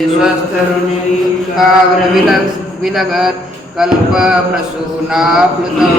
स्वस्थरुनिकाग्रविलगत् कल्पप्रसूनाप्लुतं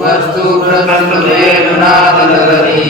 वस्तु प्रस्तुतेरुनाददलति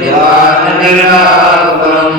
निर्वाणनिराकुलं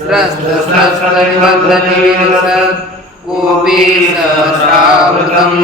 स्रस्तस्रस्तनिबद्धनिविलसत् कोऽपि सहस्रावृतम्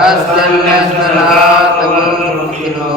हस्तन्यस्तनात्तमखिलो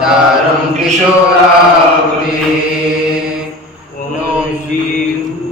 दारुं किशोराकुले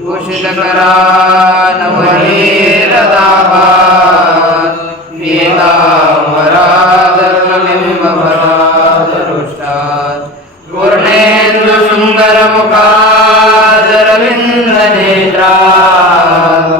कुशिलकरानवनीरदाभात् पीताम्बरादर्शमिमभरादरुष्टात् पूर्णेन्दुसुन्दरमुखादरविन्दनेत्रात्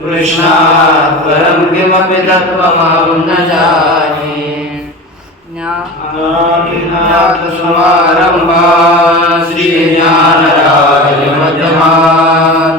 कृष्णात् परं किमपि तत्त्वमहं न जाने ज्ञातसमारम्भान् श्रीज्ञानराजमध्यमान्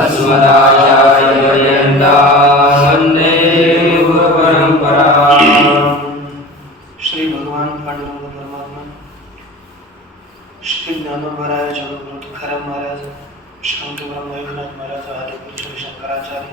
अस्मदाचार्यपर्यन्तान् वन्दे गुरुपरम्पराम्। श्री भगवान पांडुरंग परमात्मा, श्री ज्ञानोबराय जगद्गुरु तुकाराम महाराज, शांत ब्रह्म एकनाथ महाराज, आदि गुरु शंकराचार्य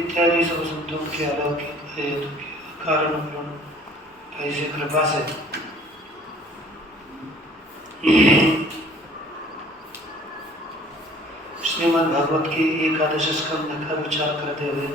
इत्यादि सब संतों के अलौकिक हेतु के कारण ऐसी कृपा से श्रीमद् भागवत की एकादश स्कंद का विचार करते हुए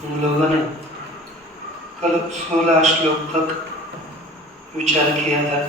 हम लोगों ने कल 16 श्लोक तक विचार किया था।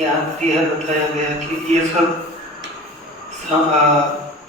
यहाँ यह बताया गया कि ये सब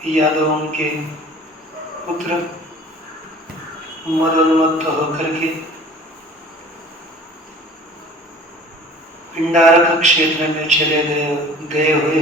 यादवों के पुत्र मदोन्मत्त होकर के पिंडारक क्षेत्र में चले गए हुए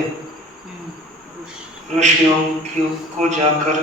ऋषियों को जाकर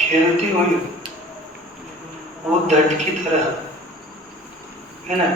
खेलते हुए वो दट की तरह है ना,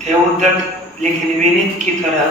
थे वो दट लेकिन विनीत की तरह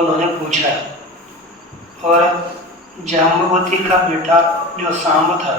उन्होंने पूछा। और जाम्बवती का बेटा जो सांब था,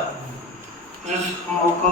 को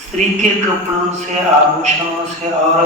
स्त्री के कपड़ों से, आभूषणों से और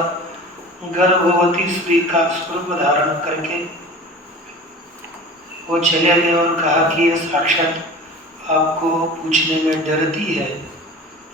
गर्भवती स्त्री का स्वरूप धारण करके वो चले गए और कहा कि ये साक्षात आपको पूछने में डरती है,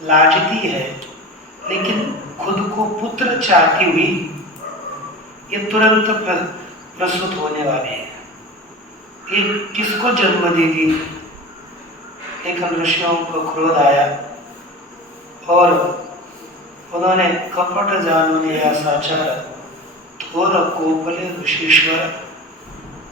लाजती है, लेकिन खुद को पुत्र चाहती हुई ये तुरंत प्रसूत होने वाले हैं, ये किसको जन्म देगी। लेकिन ऋषियों को क्रोध आया और उन्होंने कपट जानने या साचार थोर कोपले ऋषिश्वर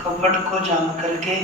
कपट को जान करके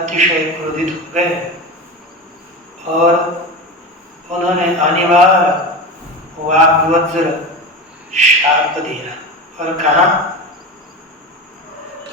अतिशय क्रोधित हो गए और उन्होंने अनिवार्य वाग्वज्र शाप दिया और कहा,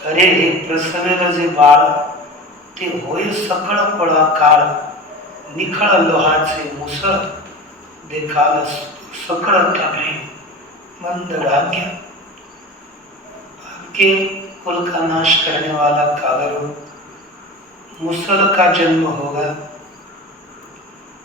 अरे प्रसवेल जे बाळ ते होय सकळ पळा काळ निखळ लोहाचे मुसळ देखाल सकळ टाकले मंद भाग्य। आपके कुल का नाश करने वाला कागरो मुसल का जन्म होगा।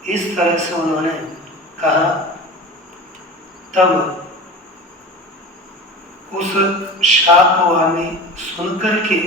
इस तरह से उन्होंने कहा। तब उस शाप वाणी सुनकर के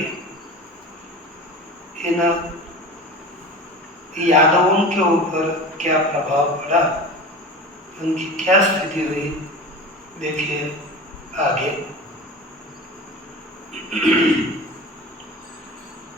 इन यादवों के ऊपर क्या प्रभाव पड़ा, उनकी क्या स्थिति हुई, देखिए आगे।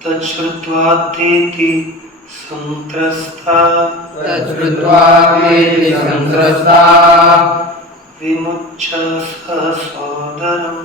तच्छ्रुत्वा तेति संत्रस्ता विमुच्य सहसोदरम्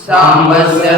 सांबस्य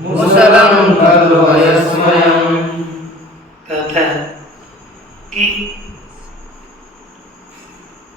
मुसलं खल्वयस्मयम् कहते हैं कि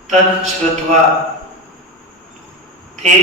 तच्छ्रुत्वा ते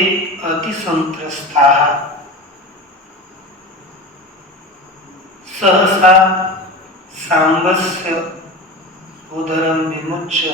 अतिसंत्रस्ताः सहसा सांबस्य उदरं विमुच्य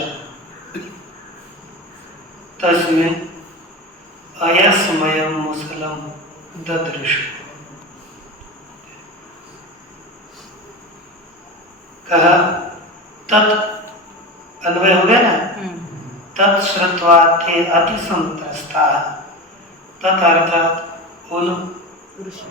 तस्मिन् अयस्मयं मुसलं ददृशु। कहा तत् अन्वय हो गया ना, तत् श्रुत्वा ते अति संत्रस्ता। तत् अर्थात उन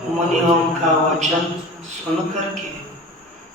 मुनियों का वचन सुन करके,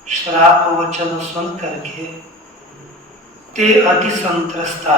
श्राप वचन सुन करके, ते अति संत्रस्ता,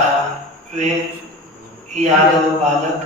वे यादव बालक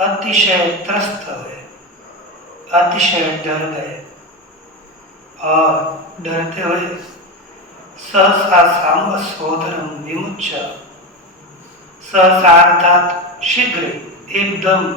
अतिशय त्रस्त हुए, अतिशय डर गए और डरते हुए सहसा सांब सोदरम विमुच्य, सहसा अर्थात शीघ्र, एकदम,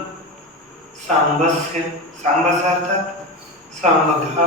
सांबस्य, सांबस अर्थात सांब का,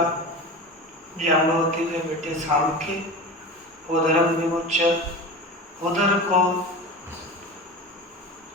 जाम्बवती के बेटे सांब के, उदरम विमुच्य, उदर को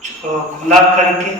खुला करके,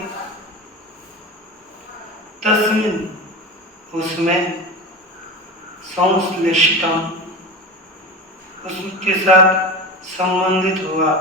तस्मिन उसमें, संश्लिष्टम उसके साथ संबंधित हुआ,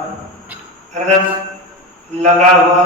अर्थात लगा हुआ,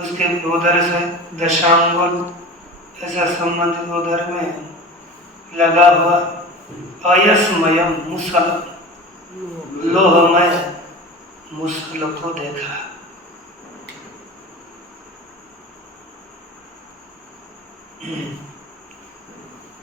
उसके उदर से दशांगुल ऐसा संबंधित उदर में लगा हुआ अयस्मयम मुसल, लोहमय मुसल को देखा।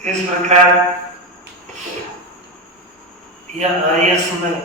इस प्रकार यह अयस्मय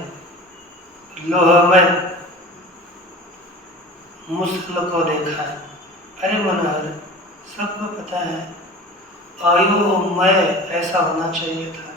लोहमय मुसल को देखा। अरे मनोहर, सबको पता है आयुमय ऐसा होना चाहिए था,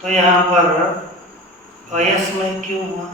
तो यहाँ पर अयस्मय क्यों हुआ?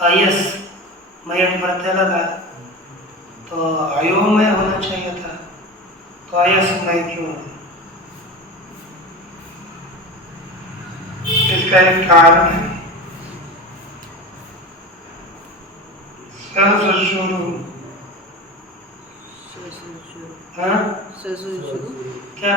अयस मय प्रत्यय लगा तो अयोमय होना चाहिए था, तो अयस्मय क्यों हुआ? इसका एक कारण है। क्या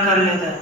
कर लेता है?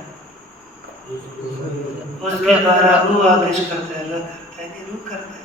उसके द्वारा रू आदेश करता है, र करता है कि रू करता है,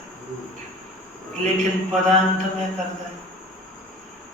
लेकिन पदांत में करता है।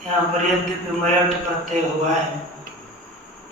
यहाँ पर यद्यपि मयट प्रत्यय हुआ है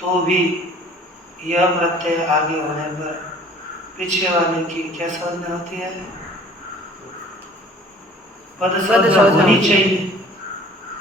तो भी यह प्रत्यय आगे होने पर पीछे वाले की क्या संज्ञा होती है? पद संज्ञा होनी चाहिए,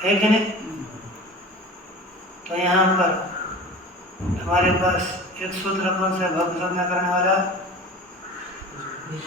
है कि नहीं? तो यहाँ पर हमारे पास एक सूत्र कौन सा भक्त संज्ञा करने वाला?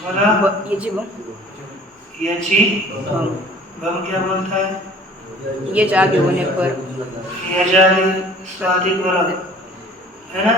बोला ये जी भम क्या बोलता है? ये आगे होने पर यजादि स्वादि गुरु है ना,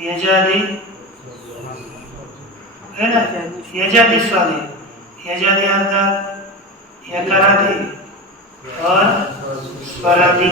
यजादि है ना, यजादि स्वादि, यजादि अर्थात यकारादि और स्वरादि।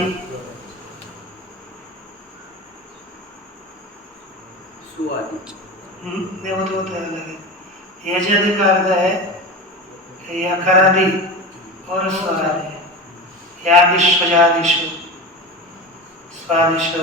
नहीं वो तो अलग है। यजादि का अर्थ है यकारादि और स्वरादि, यादिष्वजादिषु स्वादिषु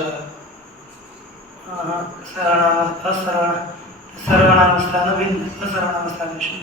सर्वनामस्थान भिन्न असर्वनामस्थानेषु।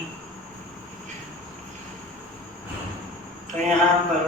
तो यहाँ पर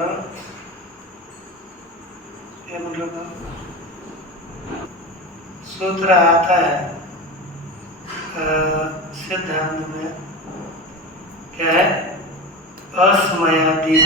सूत्र आता है सिद्धांत में, क्या है? अस्मयादि।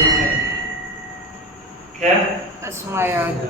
क्या? अस्मयादि।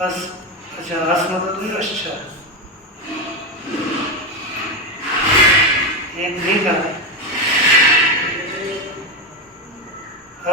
अच्छा, अस मतलब ही अच्छा, एक भी का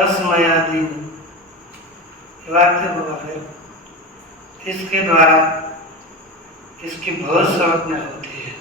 अस्मयादि वाक्य होगा। फिर इसके द्वारा इसकी बहुत संज्ञा होती है।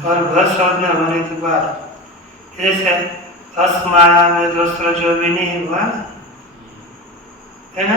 और बहुत संज्ञा होने के बाद जैसे अस्माया में दूसरा जो भी नहीं हुआ है ना,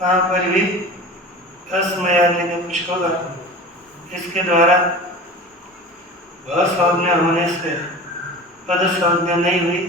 वहाँ पर भी अस्मयादि में कुछ होगा। इसके द्वारा बहुत संज्ञा होने से पद संज्ञा नहीं हुई।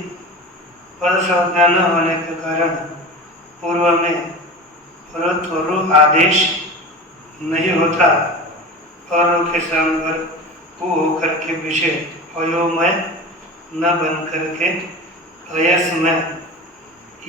पद संज्ञा न होने के कारण पूर्व में ऋ आदेश नहीं होता और के स्थान पर वो होकर के विषय अयोमय न बन करके अयस्मय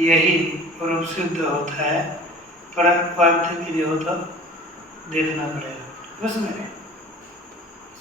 यही रूप सिद्ध होता है। पर वाक्य के लिए हो तो देखना पड़ेगा, उसमें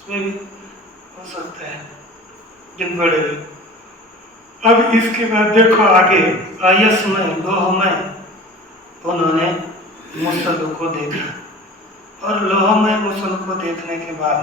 भी हो सकता है जब बड़े। अब इसके बाद देखो आगे, अयस्मय लोहमय उन्होंने मुसल को देखा, और लोहमय मुसल को देखने के बाद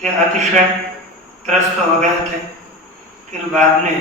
ते अतिशय त्रस्त हो गए थे। फिर बाद में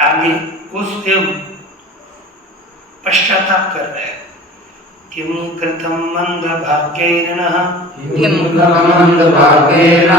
आगे उस पश्चाताप कर रहे हैं, किम कृतं मंदभाग्यैर्नः किम मंदभाग्येन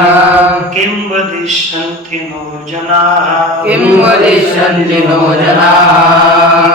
किं वदिष्यन्ति नो जनाः किं वदिष्यन्ति नो जनाः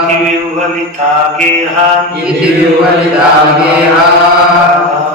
इति विह्वलिता गेहान् इति विह्वलिता गेहान्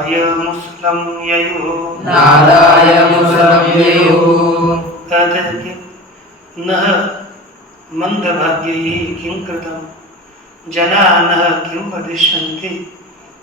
नादाय मुसलं ययुः नादाय मुसलं ययुः। कहते हैं कि नः मंदभाग्यैः किं कृतं जनाः नः किं वदिष्यन्ति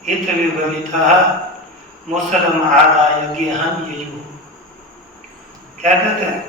इति विह्वलिताः मुसलम् आदाय गेहान् ययुः। क्या कहते हैं?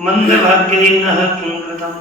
मंदभाग्यैः नः किं कृतं,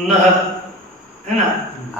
नः है ना,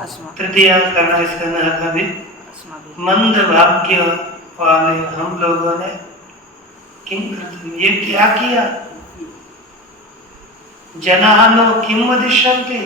आसमा तृतीय करना इसका नः का भी। आसमा भी मंद भाग्य वाले हम लोगों ने किं कृतं, ये क्या किया। जनानो किं वदिष्यन्ति,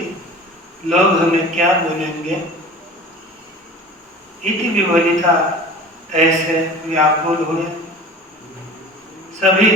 लोग हमें क्या बोलेंगे। इति विह्वलिता, ऐसे व्याकुल हुए सभी।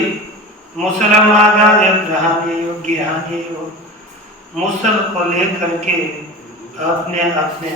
मुसलमादाय ग्रहाण्य योग्य मुसल को लेकर के अपने अपने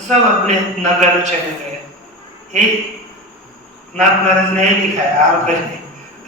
सब अपने नगर चले गए। एक नाथ महाराज ने लिखा है, आप कहते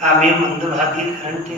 आम्ही मंदभागी घंटे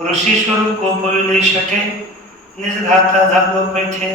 ऋषीश्वर कोपविले शठे निजघाता झालो पैठे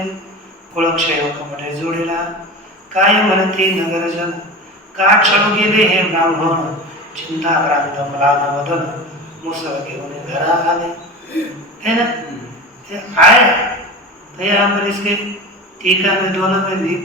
कुळक्षय कपडे जोडीला काय म्हणते नगरजन का छळू गेले हे ब्राह्मण चिंताक्रांत मलान वदन मुसल घेऊन घरा आले। है ना, ये आए तो यहाँ पर इसके टीका में दोनों में भी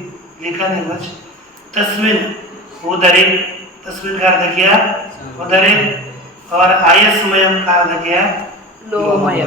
लिखा नहीं कुछ। तस्मिन उदरे, तस्मिन का अर्थ किया उदरे, और आयस्मयम का अर्थ किया लोहमय।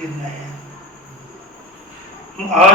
इतना है। और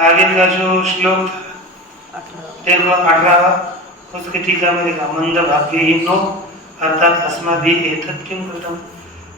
आगे का जो श्लोक था देखो 18, उसके टीका में लिखा मंद भाग्य ही नो अर्थात अस्माभिः एतत् किं कृतं,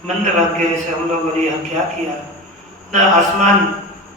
मंद भाग्य से हम लोगों ने यह क्या किया। न अस्मान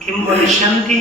किं वदिष्यन्ति,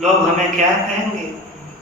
लोग हमें क्या कहेंगे।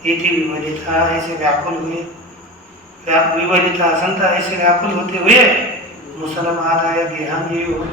इति विह्वलिता, ऐसे व्याकुल हुए, विह्वलिता संता, ऐसे व्याकुल होते हुए मुसलम आदाय गेहान् ययुः,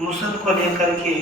मुसल को लेकर के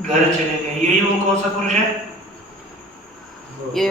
घर चले गए। ययुः कौन सा पुरुष है? ये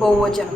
बहुवचन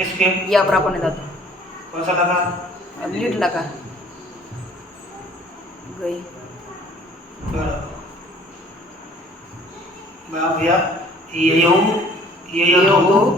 इसके या प्रापण येतात, कौन सा लगा? लीड लगा गई भैया ययुः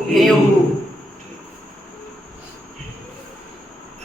ययुः।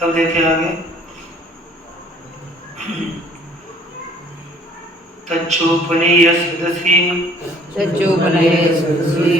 अब देखिए आगे, तच्चोपनीय सदसी सज्जोपनये सदसि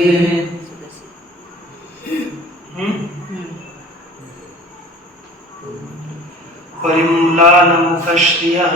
परिम्लानमुखश्रियः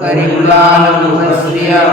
परिम्लानमुखश्रियः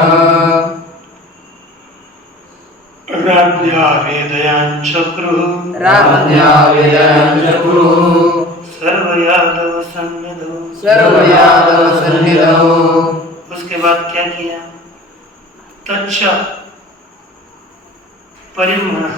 राज्ञा वेदयान् चक्रुः राज्ञा वेदयान् चक्रुः सर्वयादव सन्निधौ। सर्वयादव सन्निधौ। उसके बाद क्या किया? तच्च परिम्लान,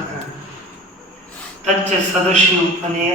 तच्च सदस्य उपनय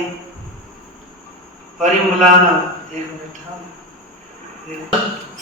परिम्लान, एक मिनट था,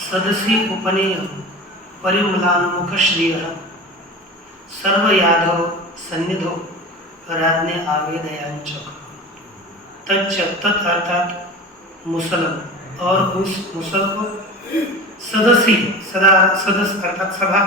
सदसी उपनय परिम्लान मुखश्रियः सर्व यादव सन्निधो राज्ञे आवेदयान् चक्रुः। तच्च तत् अर्थात मुसलम, और उस मुसल को सदसी सदा सदस्य अर्थात सभा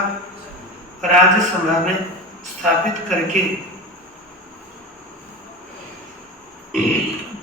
राज्यसभा में स्थापित करके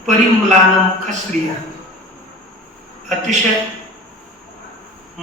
परिम्लानम खश्रिया, अतिशय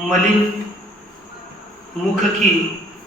मलिन मुख की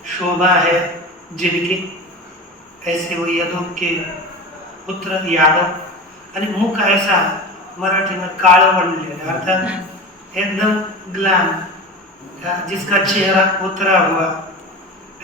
शोभा है जिनके, ऐसे वो यदुओं के पुत्र यादव आणि मुख ऐसा मराठी में काला बनलेला अर्थात एकदम ग्लान जिसका चेहरा उतरा हुआ,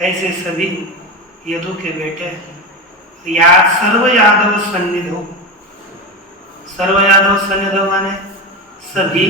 ऐसे सभी यदु के बेटे सर्व यादव सन्निधो। सर्व यादव सन्निधो माने सभी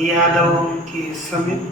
यादवों के समीप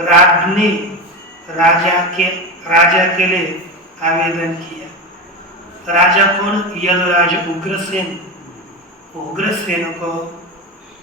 राज्ञी राजा के लिए आवेदन किया। राजा कौन? यदुराज उग्रसेन। उग्रसेन को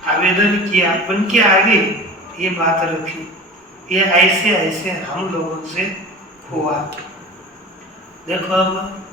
आवेदन किया, उनके आगे ये बात रखी, ये ऐसे ऐसे हम लोगों से हुआ। देखो अब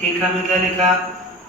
टीका में क्या लिखा?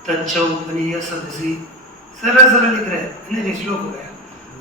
तच्चौपनीय सदसी, सरल सरल लिख रहे हैं, श्लोक हो गया।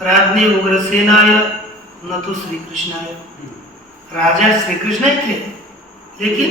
राज्ञी उग्रसेनाय न तो श्री कृष्णाय। राजा श्री कृष्ण ही थे, लेकिन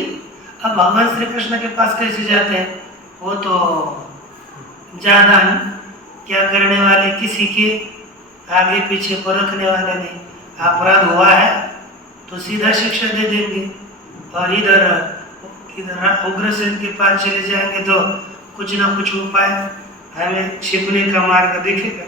अब भगवान श्री कृष्ण के पास कैसे जाते हैं? वो तो ज्यादा क्या करने वाले, किसी के आगे पीछे परखने वाले नहीं। अपराध हुआ है तो सीधा शिक्षा दे देंगे, और इधर उग्रसेन के पास चले जाएंगे तो कुछ ना कुछ उपाय हमें छिपने का मार्ग दिखेगा।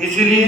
इसलिए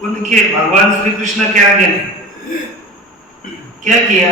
उनके भगवान श्री कृष्ण के आगे ने क्या किया?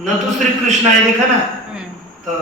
न तो श्री कृष्ण है, देखा ना, तो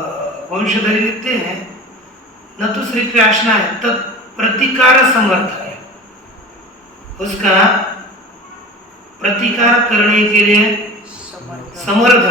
वंशधरी लिखते हैं न तो श्री कृष्ण है तब प्रतिकार समर्थ है। उसका प्रतिकार करने के लिए समर्थ,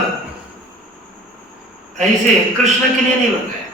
ऐसे कृष्ण के लिए नहीं बताया।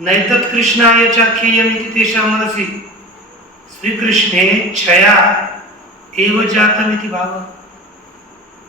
नैतत् कृष्णाय चाख्येयमिति तेषां मनसि श्री कृष्णे क्षया एव जातमिति भाव।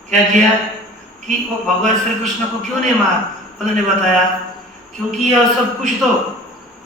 क्या किया कि वो भगवान श्री कृष्ण को क्यों नहीं मार? उन्होंने बताया क्योंकि यह सब कुछ तो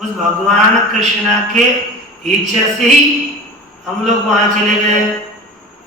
उस भगवान कृष्ण के इच्छा से ही हम लोग वहां चले गए।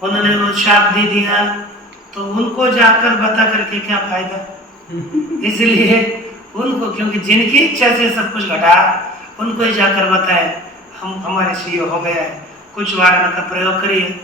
उन्होंने वो शाप दे दिया, तो उनको जाकर बता करके क्या फायदा? इसलिए उनको, क्योंकि जिनकी इच्छा से सब कुछ घटा, उनको ही जाकर बताए हम हमारे से ये हो गया है, कुछ वारण का प्रयोग करिए।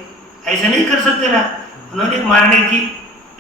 ऐसा नहीं कर सकते ना, उन्होंने मारने की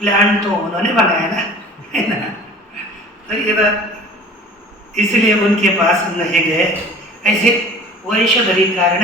प्लान तो उन्होंने बनाया ना, है ना? तो ये इसलिए उनके पास नहीं गए। ऐसे वैश्यधरी कारण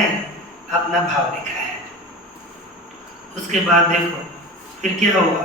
अपना भाव लिखा है। उसके बाद देखो फिर क्या हुआ?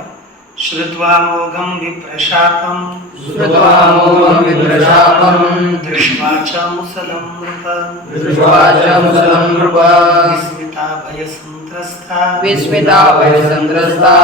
श्रुत्वा मोघम विप्रशापम, श्रुत्वा मोघम विप्रशापम, दृष्ट्वा च मुसलं नृप, दृष्ट्वा च मुसलं नृप, विस्मिता भयसंत्रस्ता, विस्मिता भयसंत्रस्ता,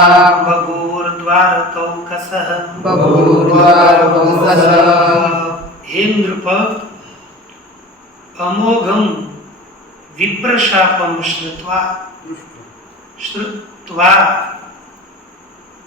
बभूर्द्वारकौकसः, बभूर्द्वारकौकसः। हे नृप, अमोघम विप्रशापम श्रुत्वा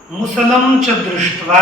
मुसलं च दृष्ट्वा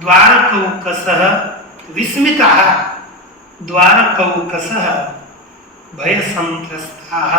द्वारकौकसः विस्मितः द्वारकौकसः भयसंत्रस्ताः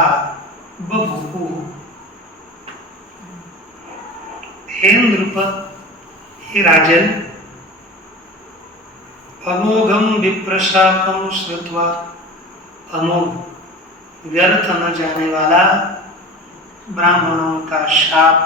बभूवुः। हे नृप, हे राजन, अमोघम विप्रशापम श्रुत्वा, अमोघ व्यर्थ न जाने वाला ब्राह्मणों का शाप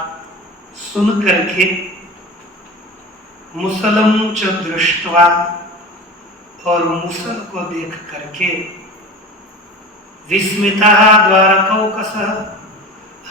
सुन करके, मुसलम च दृष्ट्वा, और मुसल को देख करके, विस्मिता द्वारकौकसः,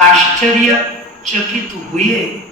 आश्चर्य चकित हुए।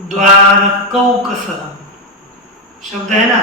द्वारकौकसः शब्द है ना,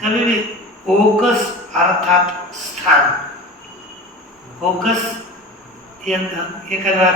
कभी भी ओकस अर्थात स्थान, ओकस एक बार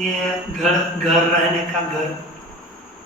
ये घर रहने का घर,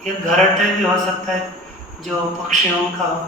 ये घरट भी हो सकता है जो पक्षियों का हो,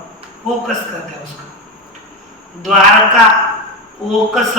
ओकस कहते हैं उसको। द्वारका ओकस,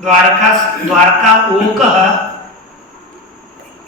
द्वारका ओकः,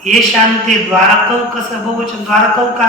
ये शांति द्वारकौकस बहुवचन द्वारकौका,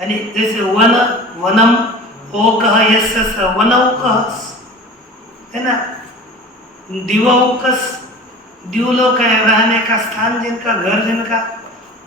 यानी जैसे वनम ओकः यस्य स वनौकः, है ना? दिवौकस, दिवलोक है रहने का स्थान जिनका, घर जिनका,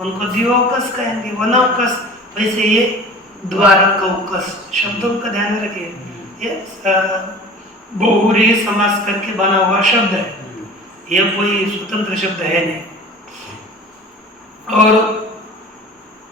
उनको दिवौकस कहेंगे, वनौकस। वैसे ये द्वारकौकस शब्दों का ध्यान रखिए, ये बहुव्रीहि समास करके बना हुआ शब्द है, ये कोई स्वतंत्र शब्द है नहीं। और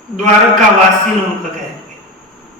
द्वारकावासी उनको कहेंगे।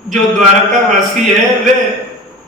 जो द्वारकावासी है वे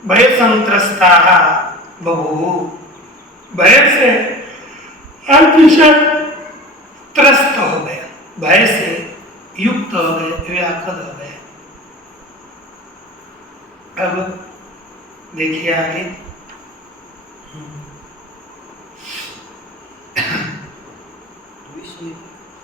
भय संत्रस्ता बहु, भय से अतिशय त्रस्त हो गए, भय से युक्त हो गए, व्याकुल हो गए। अब देखिए आगे,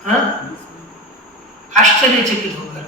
हाँ, आश्चर्यचकित होकर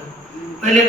पहले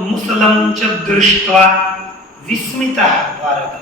मुसलम च दृष्ट्वा विस्मिता द्वारका,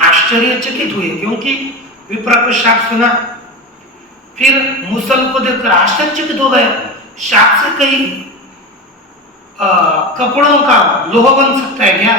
आश्चर्यचकित हुए क्योंकि विप्र को शाप सुना, फिर मुसल को देखकर आश्चर्यचकित हो गए। शाप से कहीं कपड़ों का लोहा बन सकता है क्या?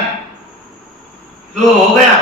लोहा हो गया,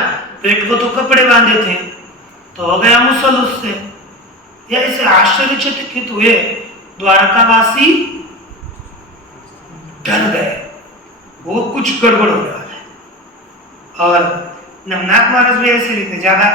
पेट को तो कपड़े बांधे थे, तो हो गया मुसल उससे। या इसे आश्चर्यचकित हुए द्वारकावासी डर गए, वो कुछ गड़बड़ होने वाला है। और नमनाथ महाराज भी ऐसे लिखते, ज्यादा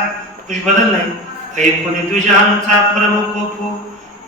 कुछ बदल नहीं। भयपुनि द्विजांचा परमकोपो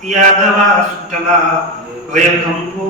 यादवा सुतला भयकंपो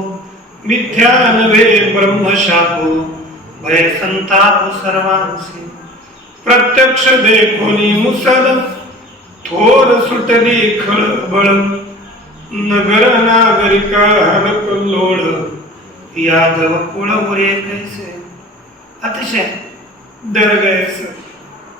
मिथ्यानवे ब्रह्मशापो भय संताप सर्वांसी प्रत्यक्ष देखोनी मुसल थोर सुटली खळबळ नगर नागरिका हलकल्लोळ यादव कुळवरे कैसे, अतिशय डर गए सब।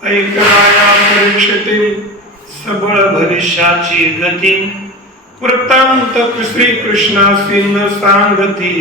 ऐकवाया परीक्षिती सबळ भविष्याची गती वृत्तांत श्रीकृष्णासी न सांगती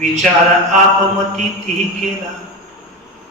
विचार आपमती ती केला।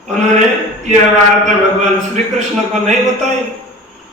उन्होंने यह वार्ता भगवान श्री कृष्ण को नहीं बताई,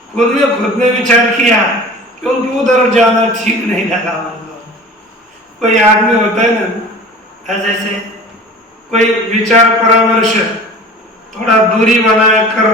खुद ने विचार किया, क्योंकि उधर जाना ठीक नहीं लगा उनको। कोई आदमी होता है ना, जैसे कोई विचार परामर्श थोड़ा दूरी बनाए कर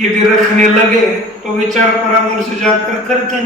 यदि रखने लगे तो विचार परामर्श जाकर करते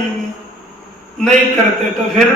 नहीं करते तो फिर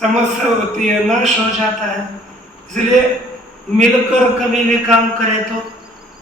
समस्या होती है, नाश हो जाता है। इसलिए मिलकर कभी भी काम करे तो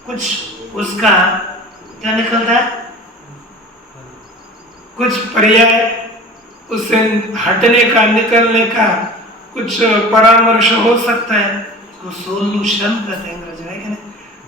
कुछ उसका क्या निकलता है, कुछ पर्याय उससे हटने का, निकलने का कुछ परामर्श हो सकता है। उसको सोल्यूशन कहते हैं अंग्रेजी में, कि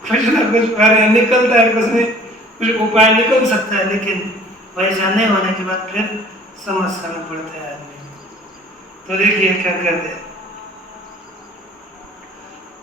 कुछ ना कुछ पर्याय निकलता है, उसमें कुछ उपाय निकल सकता है, लेकिन वैसा नहीं होने के बाद फिर समस्या में पड़ता है आदमी। तो देखिए क्या करते हैं।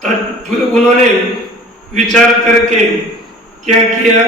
तो फिर उन्होंने विचार करके क्या किया,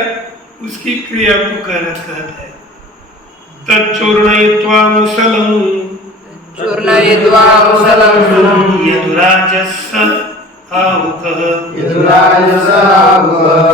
उसकी क्रिया को कहते हैं तच्चूर्णयित्वा मुसलम् चूर्णयित्वा मुसलम् यदुराजस्य आहुकः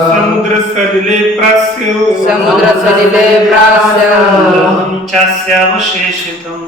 समुद्रसलिले प्रास्य लोहं चास्यावशेषितम्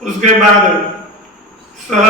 उसके बाद सः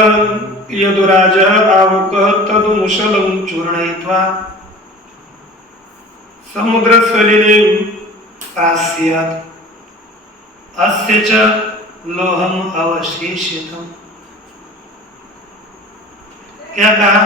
यदुराजः आहुकः तदु मुसलं चूर्णयित्वा समुद्रसलिले प्रास्यात् अस्य च लोहम अवशेषितम्। क्या कहा,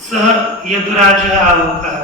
सह यदुराज आहुकः,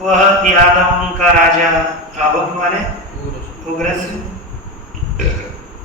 वह यादवों का राजा आहुक माने उग्रसेन,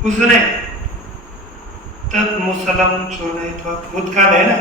उसने तत् मुसलम चूर्णयित्वा, भूतकाल है ना,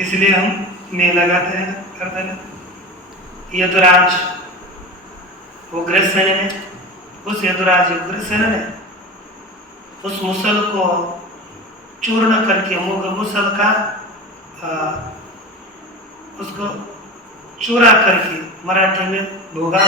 इसलिए हम में लगाते हैं, करते हैं। यदुराज उग्रसेन ने, उस यदुराज उग्रसेन ने उस मुसल को चूर्ण करके, मुसल का उसको चूरा करके, मराठी में भोगा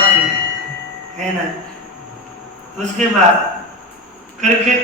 है ना, उसके बाद करके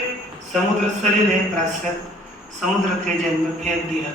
समुद्र सलिले प्रास्य, समुद्र के जल में फेंक दिया।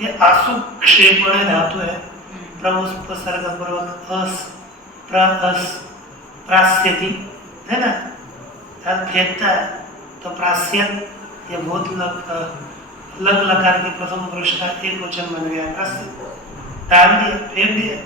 ये आसु क्षेपण धातु है, प्रसर्ग पूर्वक अस प्रास्यति है ना, फेंकता है तो प्रास्य, ये बहुत लग लकार के प्रथम पुरुष का एक वचन बन गया, प्रास्य, डाल दिया, फेंक दिया।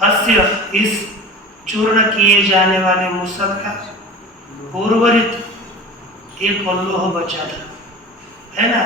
अस्य, इस चूर्ण किए जाने वाले मुसल का उर्वरित एक लोह बचा था, है ना,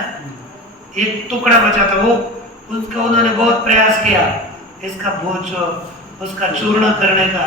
एक टुकड़ा बचा था, वो उसका उन्होंने बहुत प्रयास किया, इसका बोझ उसका चूर्ण करने का,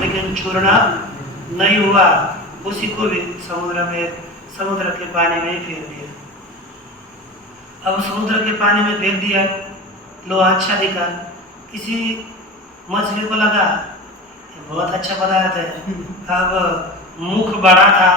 लेकिन चूर्ण नहीं हुआ, उसी को भी समुद्र के पानी में फेंक दिया। अब समुद्र के पानी में फेंक दिया, लोहा अच्छा दिखा, किसी मछली को लगा ये बहुत अच्छा पदार्थ है। अब मुख बड़ा था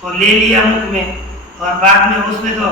तो ले लिया मुख में, और बाद में उसमें तो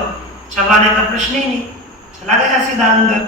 चबाने का प्रश्न ही नहीं, चला गया सीधा अंदर।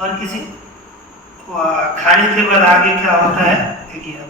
और किसी खाने के बाद आगे क्या होता है देखिए।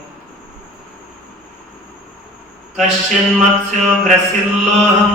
कश्चिन मत्स्य ग्रसिल्लोहम,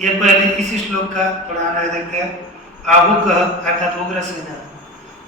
ये पहले इसी श्लोक का पुराना देखते हैं। आहुक अर्थात उग्रसेन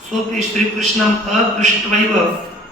सोपि श्री कृष्णम अपृष्ट्वैव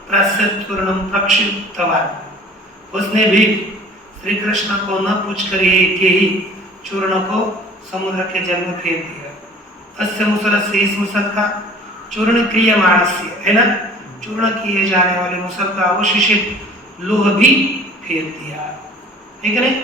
प्रसत्पूर्णम प्रक्षिप्तवान, उसने भी श्री कृष्ण को न पूछ कर ही चूर्ण को समुद्र के जल में फेंक दिया। अस्य मुसल से, इस मुसल का चूर्ण क्रियमाणस्य है ना, चूर्ण किए जाने वाले मुसल का अवशिष्ट लोह भी फेंक दिया, ठीक है नहीं।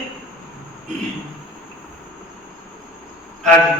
आगे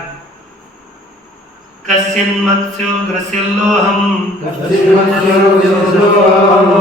कस्मिन् मत्स्यो ग्रसिल्लोहम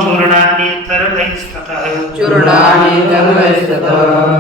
चूर्णानि तरलैस्ततः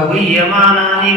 गुह्यमानानि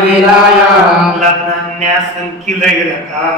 वेलायां लग्नान्यासं किलैरकाः।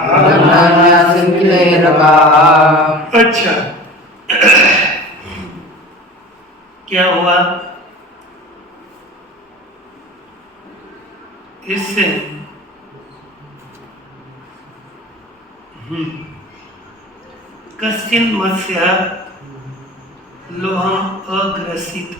अच्छा क्या हुआ इससे? कश्चिन मत्स्य लोहम अग्रसित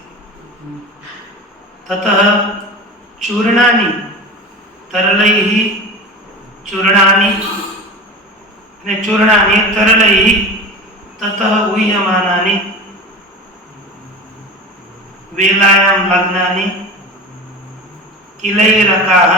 ततः चूर्णानि तरलैः चूर्णानि तरलैः ततः गुह्यमानानि वेलायां लग्नानि किलैरकाः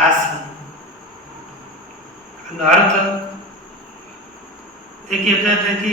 आसन्। अर्थ देखिए, कहते हैं कि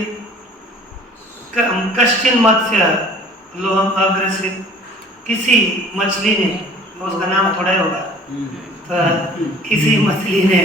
कश्चिन मत्स्य लोहम अग्रसित, किसी मछली ने, उसका नाम थोड़ा ही होगा, तो किसी मछली ने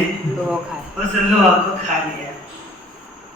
उस लोहा को खा लिया,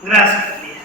ग्रास कर लिया।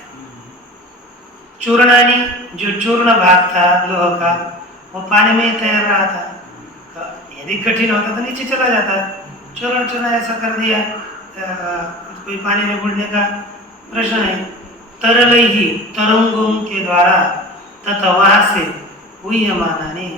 चूर्णानी, जो चूर्ण भाग था लोहा का, वो पानी में ही तैर रहा था। यदि कठिन होता तो नीचे चला जाता, चूर्ण ऐसा कर दिया, कोई पानी में बुड़ने का प्रश्न नहीं। तरल ही तरंगों के द्वारा तथा वहां से गुह्यमानानि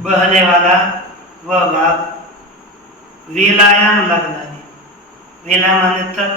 बहने वाला वह भाग वेलायाम लग्नानि, वेला माने तट,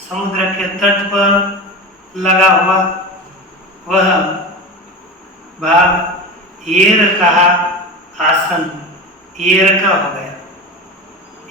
समुद्र के तट पर लगा हुआ वह भाग येर कहा आसन, येर का हो गया।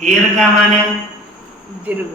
येर का माने दीर्घ।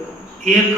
एक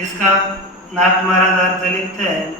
इसका नाथ महाराज अर्थ लिखते हैं,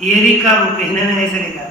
येरिका रूप, इन्होंने ऐसे लिखा,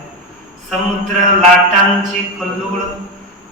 समुद्र लाटांची कल्लुळ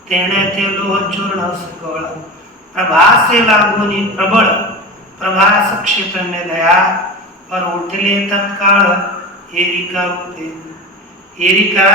तेणे ते लोह चूर्ण सकळ प्रभा से लागूनी प्रबळ प्रभास क्षेत्र में गया और उठले तत्काल येरिका रूपे। येरिका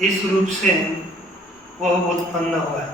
इस रूप से वह उत्पन्न हुआ।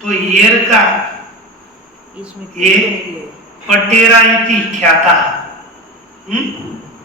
तो येर का ये पटेरा इति ख्याता,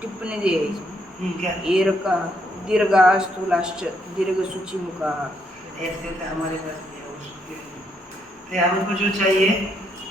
टिप्पणी दी है इसमें। क्या एर का दीर्घा स्थूलाश्च दीर्घ सूची मुखा, ऐसे तो हमारे पास तो हमको जो चाहिए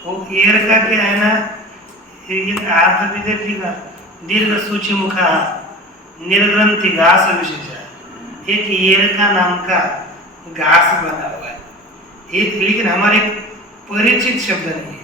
वो एर का क्या है ना, ये अर्थ भी देखिएगा, दीर्घ सूची मुखा निर्ग्रंथि घास विशेष, एक एर का नाम का घास बना हुआ है, एक, लेकिन हमारे परिचित शब्द नहीं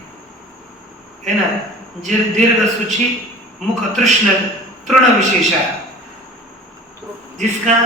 है ना। दीर्घ सूची मुख तृष्ण तृण विशेषा, जिसका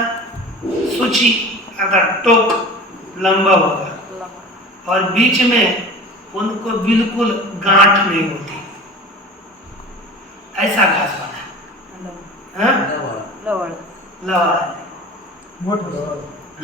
सूची अर्थात टोक लंबा होगा और बीच में उनको बिल्कुल गांठ नहीं होती, ऐसा घास बना है। लवण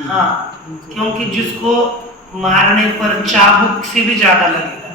हाँ, क्योंकि जिसको मारने पर चाबुक से भी ज्यादा लगेगा,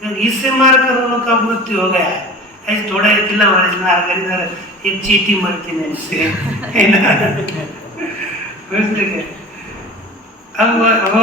क्योंकि इससे मारकर उनका मृत्यु हो गया है। ऐसे थोड़ा इतना मार कर इधर एक चीटी मरती नहीं उससे, है ना। समझते क्या? अब वो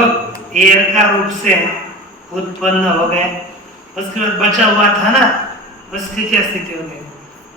एर का रूप से उत्पन्न हो गए, उसके बाद बचा हुआ था ना, उसकी क्या स्थिति हो गई?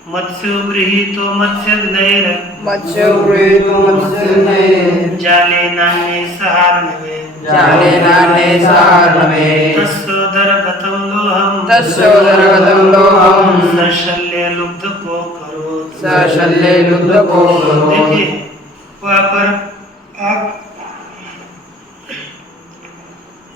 मत्स्य गृहीतो मत्स्य ग्नैर मत्स्य गृहीतो मत्स्य ग्नैर जाले नान्ये सहार्णवे जाले नान्ये सहार्णवे तस्योदरगतं लोहं तस्योदरगतं लोहं सशल्य लुब्धको करोत्। सशल्ये लुब्धको करोत्। देखिए वहाँ पर आप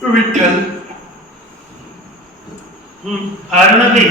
विठ्ठल अर्णवी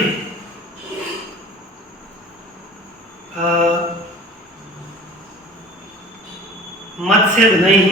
मत्स्य नहीं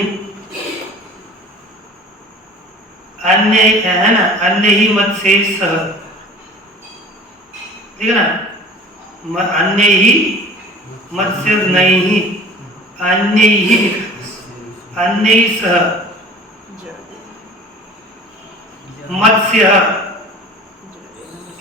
अन्य है ना, अन्य ही मत्स्य सह, ठीक है ना, अन्य ही मत्स्य नहीं, अन्य ही अन्य ही सह मत्स्य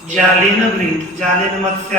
जालेन गृहीत, जालेन मत्स्य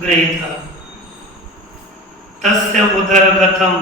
गृहीत तस्य उदरगतं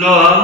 लोहं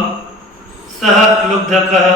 सह लुब्धकः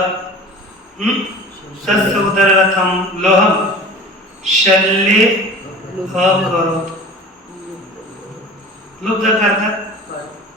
तस्य उदरगतं लोहं शल्ये अकरोत्। लुब्ध करतात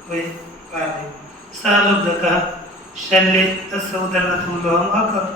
वही पाले सह लुब्धकः शल्ये तस्य उदरगतं लोहं अकरोत्।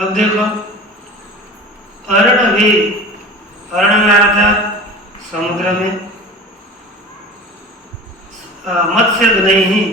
अब देखो अर्णवे, अर्ण में अर्थात समुद्र में, मत्स्य नहीं,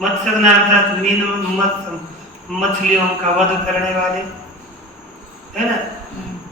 मत्स्य अर्थात मीन मछलियों का वध करने वाले, है ना,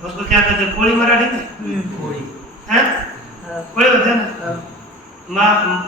उसको क्या कहते हैं? कोड़ी मराठी में है, कोड़ी होते हैं ना,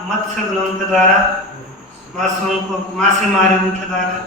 मत्स्य के द्वारा मांसों को, मासेमारी उनके द्वारा,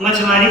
मछमारी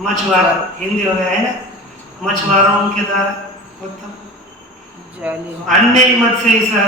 मछुआरा हिंदी हो गया है ना, मछुआरों के द्वारा होता। अन्य मत्स्य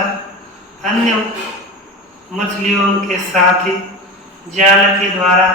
अन्य मछलियों के साथ ही जाल के द्वारा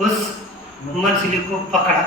उस मछली को पकड़ा,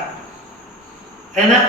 है ना।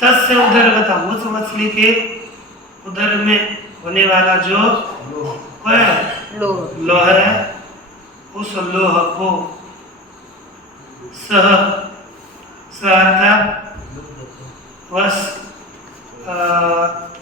तस्य उदरगता, उस मछली के उदर में होने वाला जो लोह है, उस लोह को सह वश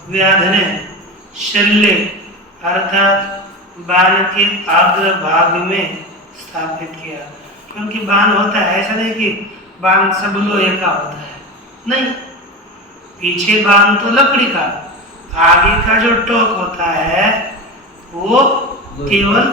व्याधने शल्य अर्थात बाण के अग्र भाग में स्थापित किया। क्योंकि बाण होता है, ऐसा नहीं कि बाण सब लोहे का होता है, नहीं, पीछे बाण तो लकड़ी का, आगे का जो टोक होता है वो केवल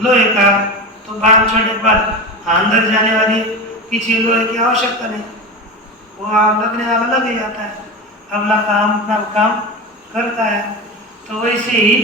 लोहे का। तो बाण छोड़ने पर अंदर जाने वाली पीछे लोहे की आवश्यकता नहीं, वो लगने वाला लग ही जाता है, अगला काम अपना काम करता है। तो वैसे ही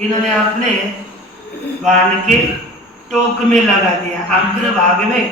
इन्होंने अपने बाण के टोक में लगा दिया, अग्र भाग में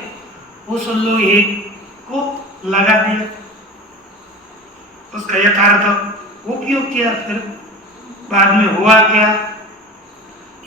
उस लोहे को लगा दिया, उसका यथार्थ उपयोग किया। फिर बाद में हुआ क्या,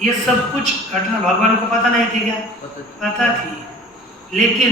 ये सब कुछ घटना भगवान को पता नहीं थी क्या? पता थी, लेकिन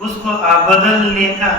उसको बदलने का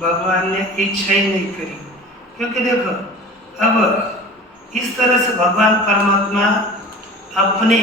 भगवान ने इच्छा ही नहीं करी। क्योंकि देखो अब इस तरह से भगवान परमात्मा अपने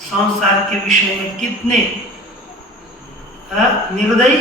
संसार के विषय में कितने निर्दयी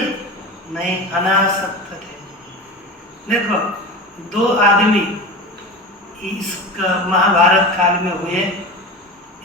नहीं, अनासक्त थे। देखो दो आदमी इस महाभारत काल में हुए,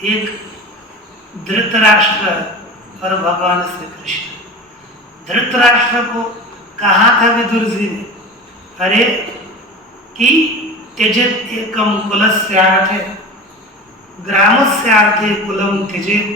एक धृतराष्ट्र और भगवान श्री कृष्ण। धृतराष्ट्र को कहा था विदुर जी ने, अरे कि त्यजेत एकम कुलस्यार्थे ग्रामस्यार्थे कुलम त्यजेत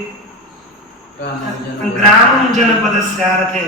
ग्रामं जनपदस्यार्थे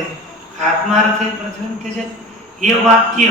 आत्मार्थे पृथ्वीं त्यजेत। ये वाक्य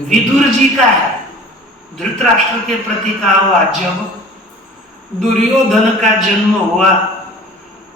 विदुर जी का है, धृतराष्ट्र के प्रति कहा हुआ। जब दुर्योधन का जन्म हुआ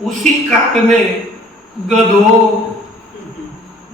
उसी काल में गधों,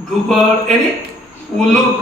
घुबड़ यानी उलूक,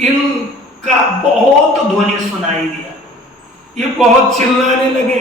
इनका बहुत ध्वनि सुनाई दिया, ये बहुत चिल्लाने लगे।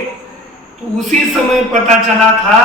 तो उसी समय पता चला था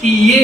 कि ये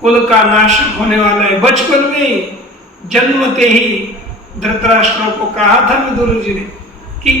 कुल का नाशक होने वाला है। बचपन में जन्मते ही धृतराष्ट्र को कहा था विदुर जी ने कि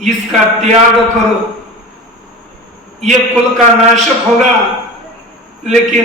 इसका त्याग करो, ये कुल का नाशक होगा। लेकिन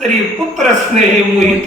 तरी पुत्र स्नेह मोहित,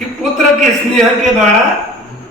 ये पुत्र के स्नेह के द्वारा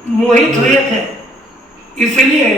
मोहित हुए थे, इसलिए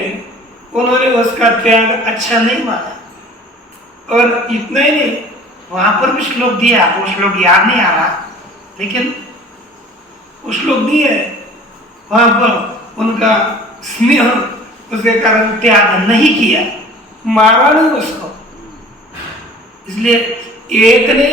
उन्होंने उसका त्याग अच्छा नहीं माना। और इतना ही नहीं, वहां पर भी श्लोक दिया, वो श्लोक याद नहीं आ रहा, लेकिन वो श्लोक दिए वहां पर उनका स्नेह उसके कारण त्याग नहीं किया, मारा नहीं उसको। इसलिए एक ने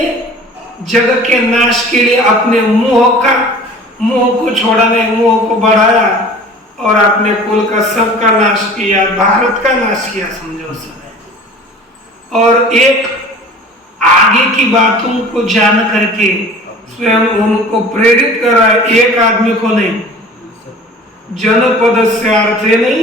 जगत के नाश के लिए अपने मोह को छोड़ाने, मोह को बढ़ाया और अपने कुल का सबका नाश किया, भारत का नाश किया समझो उस समय। और एक आगे की बातों को जान करके स्वयं उनको प्रेरित करा, एक आदमी को नहीं, जनपद से अर्थे नहीं,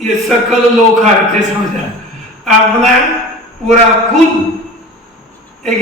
ये सकल लोक अर्थे समझा, अपना पूरा कुल एक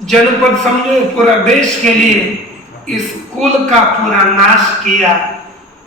जनपद समझो, पूरा देश के लिए इस कुल का पूरा नाश किया।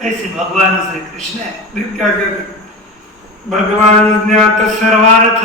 ऐसे भगवान श्री कृष्ण है। क्या कहते, भगवान ज्ञात सर्वार्थ,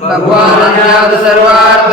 भगवान ज्ञात सर्वार्थ,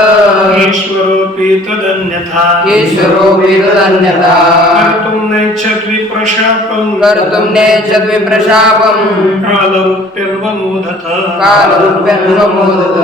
ईश्वरोऽपि तदन्यथा, ईश्वरोऽपि तदन्यथा, कर्तुं नैच्छत् विप्रशापं, कर्तुं नैच्छत् विप्रशापं, कालरूप्यन्वमोदत, कालरूप्यन्वमोदत।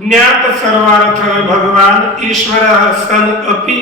ज्ञात सर्वार्थ भगवान ईश्वरः सन अपि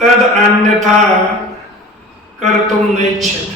तद अन्यथा कर्तुं नैच्छत्,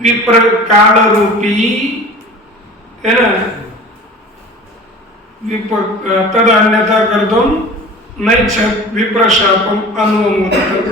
विप्र काल रूपी है ना, तद अन्यथा कर्तुं नैच्छत् विप्रशापं अनुमोदत।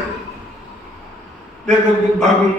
देखो,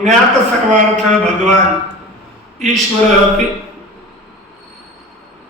ज्ञात सर्वार्थ भगवान ईश्वर अपि,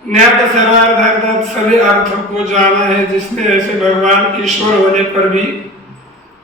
ज्ञात सर्वार्थ अर्थात सभी अर्थों को जाना है जिसने, ऐसे भगवान ईश्वर होने पर भी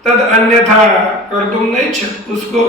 तद अन्यथा कर्तुं नैच्छत्, उसको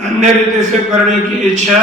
अन्य रीति से करने की इच्छा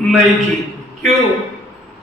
नहीं की। क्यों?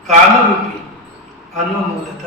काल रूपी अनुमोदत,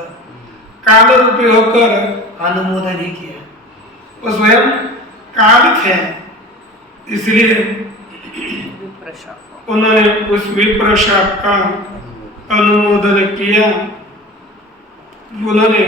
काल रूपी होकर अनुमोदन ही किया। वो स्वयं काल थे, इसलिए उन्होंने उस विप्रशाप का अनुमोदन किया, उन्होंने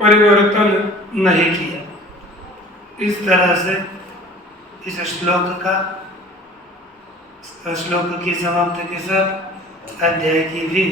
परिवर्तन नहीं किया। इस तरह से इस श्लोक की समाप्ति के साथ अध्याय की भी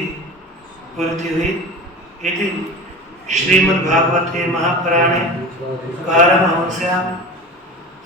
पूर्ति हुई। इति श्रीमद्भागवते महापुराणे पारमहंस्यां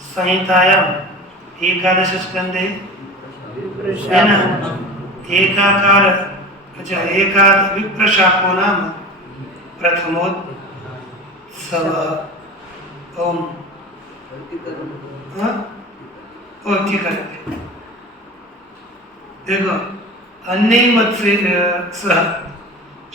संहितायां एकादश स्कंदे है ना, एकाकार एकाद विप्रशापो नाम प्रथमोत्सव। ओम देखो, अन्य मत से सह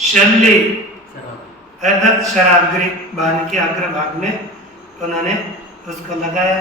शल्य अर्थात शराग्रे बाण के अग्रभाग में उन्होंने उसको लगाया।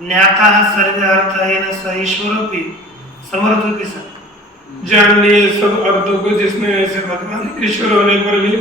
ज्ञाता सर्व अर्थायन स ईश्वरोऽपि समर्थो के साथ जान लिए सब अर्थों को, जिसमें ऐसे भगवान ईश्वर होने पर भी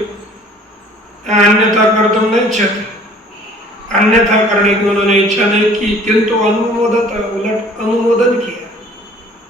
अन्यथा कर्तुं नैच्छत्, अन्यथा करने की उन्होंने इच्छा नहीं की, किंतु अनुमोदत, उलट अनुमोदन किया।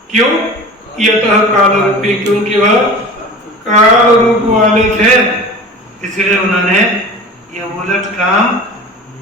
क्यों? यतः काल रूपी, क्योंकि वह काल रूप वाले थे, इसलिए उन्होंने ये उलट काम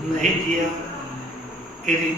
नहीं किया। यदि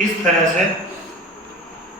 इस तरह से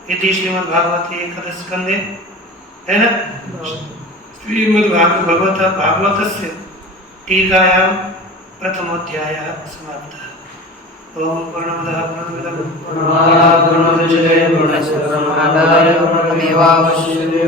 यदि श्रीमद्भागवते एकादश स्कंदे है ना, श्रीमद्भागवत भागवतस्य टीकायां प्रथमोऽध्यायः समाप्तः। ओम पूर्णमदः पूर्णमिदं पूर्णमादाय पूर्णमुदच्यते पूर्णस्य पूर्णमादाय पूर्णमेवावशिष्यते।